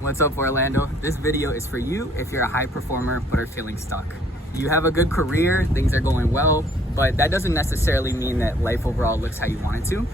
What's up, Orlando? This video is for you if you're a high performer but are feeling stuck. You have a good career, things are going well, but that doesn't necessarily mean that life overall looks how you want it to.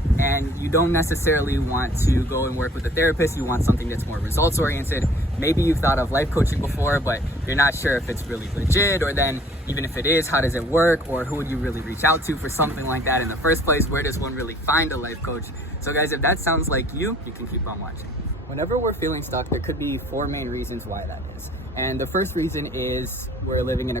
And you don't necessarily want to go and work with a therapist. You want something that's more results oriented. Maybe you've thought of life coaching before, but you're not sure if it's really legit, or then even if it is, how does it work, or who would you really reach out to for something like that in the first place? Where does one really find a life coach? So guys, if that sounds like you can keep on watching. Whenever we're feeling stuck, there could be four main reasons why that is. And the first reason is we're living in a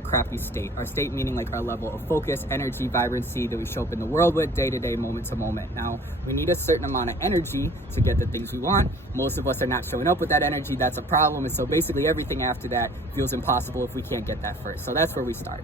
crappy state. Our state meaning like our level of focus, energy, vibrancy that we show up in the world with day to day, moment to moment. Now, we need a certain amount of energy to get the things we want. Most of us are not showing up with that energy. That's a problem. And so basically everything after that feels impossible if we can't get that first. So that's where we start.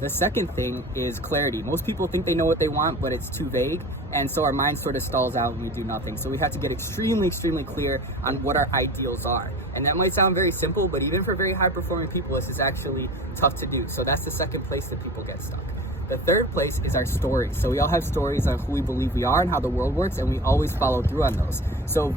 The second thing is clarity. Most people think they know what they want, but it's too vague. And so our mind sort of stalls out and we do nothing. So we have to get extremely clear on what our ideals are. And that might sound very simple, but even for very high performing people, this is actually tough to do. So that's the second place that people get stuck. The third place is our stories. So we all have stories on who we believe we are and how the world works, and we always follow through on those. So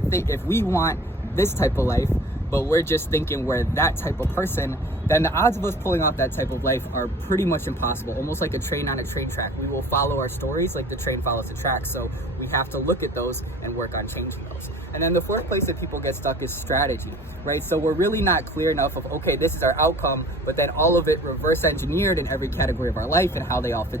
if we want this type of life, but we're just thinking we're that type of person, then the odds of us pulling off that type of life are pretty much impossible. Almost like a train on a train track. We will follow our stories like the train follows the track. So we have to look at those and work on changing those. And then the fourth place that people get stuck is strategy, right? So we're really not clear enough of, okay, this is our outcome, but then all of it reverse engineered in every category of our life and how they all fit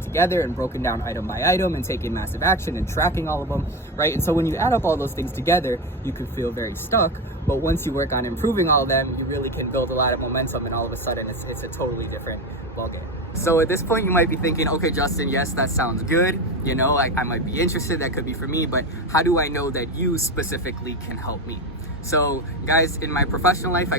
together and broken down item by item and taking massive action and tracking all of them, right? And so when you add up all those things together, you can feel very stuck. But once you work on improving all of them, you really can build a lot of momentum, and all of a sudden it's a totally different ballgame. So at this point you might be thinking, okay, Justin, yes, that sounds good. You know, I might be interested, that could be for me, but how do I know that you specifically can help me? So guys, in my professional life, I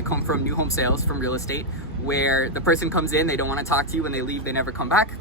come from new home sales, from real estate, where the person comes in, they don't want to talk to you, when they leave, they never come back.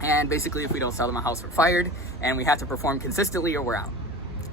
And basically if we don't sell them a house, we're fired, and we have to perform consistently or we're out.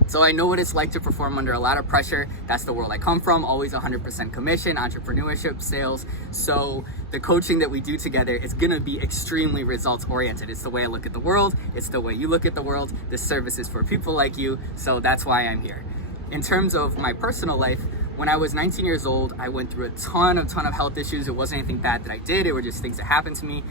So I know what it's like to perform under a lot of pressure. That's the world I come from, always 100% commission, entrepreneurship, sales. So the coaching that we do together is gonna be extremely results oriented. It's the way I look at the world. It's the way you look at the world. This service is for people like you. So that's why I'm here. In terms of my personal life, when I was 19 years old, I went through a ton of health issues. It wasn't anything bad that I did. It were just things that happened to me.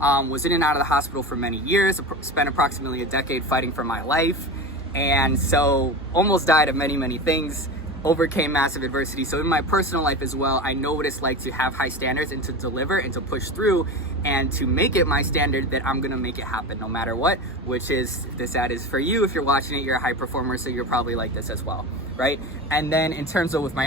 Was in and out of the hospital for many years, spent approximately a decade fighting for my life. And so almost died of many things, overcame massive adversity. So in my personal life as well, I know what it's like to have high standards and to deliver and to push through and to make it my standard that I'm gonna make it happen no matter what, which is, this ad is for you. If you're watching it, you're a high performer, so you're probably like this as well, right? And then in terms of with my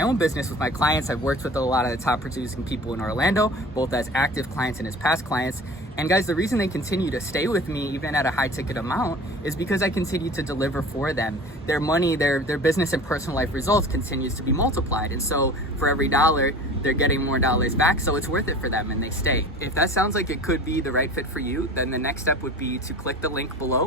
own business, with my clients, I've worked with a lot of the top producing people in Orlando, both as active clients and as past clients. And guys, the reason they continue to stay with me, even at a high ticket amount, is because I continue to deliver for them. Their money, their business and personal life results continues to be multiplied. And so for every dollar, they're getting more dollars back. So it's worth it for them and they stay. If that sounds like it could be the right fit for you, then the next step would be to click the link below,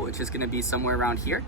which is gonna be somewhere around here.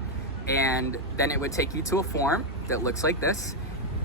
And then it would take you to a form that looks like this.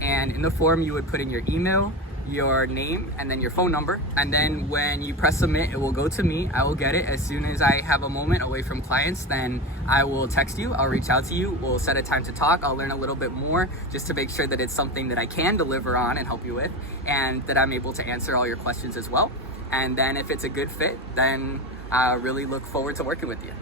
And in the form, you would put in your email, your name, and then your phone number. And then when you press submit, it will go to me. I will get it as soon as I have a moment away from clients. Then I will text you, I'll reach out to you, we'll set a time to talk. I'll learn a little bit more just to make sure that it's something that I can deliver on and help you with, and that I'm able to answer all your questions as well. And then if it's a good fit, then I really look forward to working with you.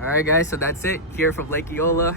All right guys, so that's it here from Lake Eola.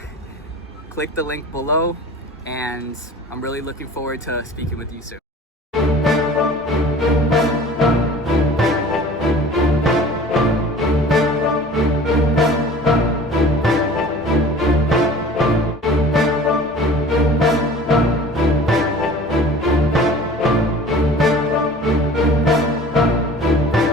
Click the link below, and I'm really looking forward to speaking with you soon.